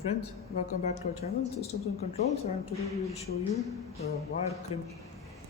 friends, welcome back to our channel Systems and Controls, and today we will show you the wire crimp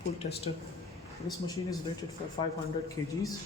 pull tester. This machine is rated for 500 kgs.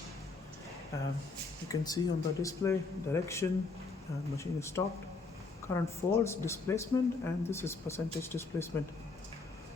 You can see on the display direction, machine is stopped, current force, displacement, and this is percentage displacement.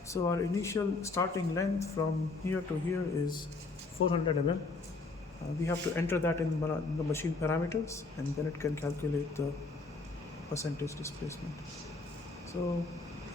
So our initial starting length from here to here is 400 mm. We have to enter that in the machine parameters, and then it can calculate the percentage displacement. So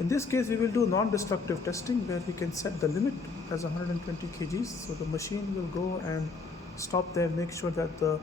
in this case we will do non-destructive testing where we can set the limit as 120 kgs. So the machine will go and stop there, make sure that the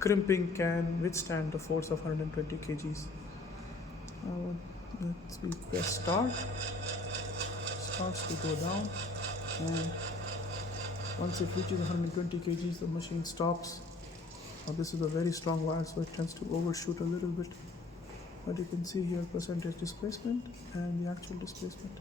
crimping can withstand the force of 120 kgs. We press start, starts to go down, and once it reaches 120 kgs the machine stops. Now this is a very strong wire, so it tends to overshoot a little bit. But you can see here percentage displacement and the actual displacement.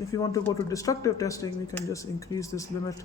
If you want to go to destructive testing, we can just increase this limit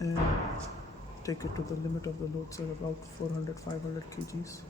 and take it to the limit of the load cell, about 400-500 kgs.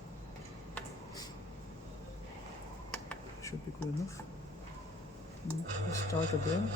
Should be good enough. Let's start again.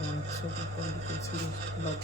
And at a certain point you can see the blood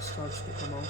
starts to come out.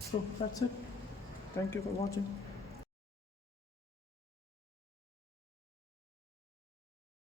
So that's it. Thank you for watching.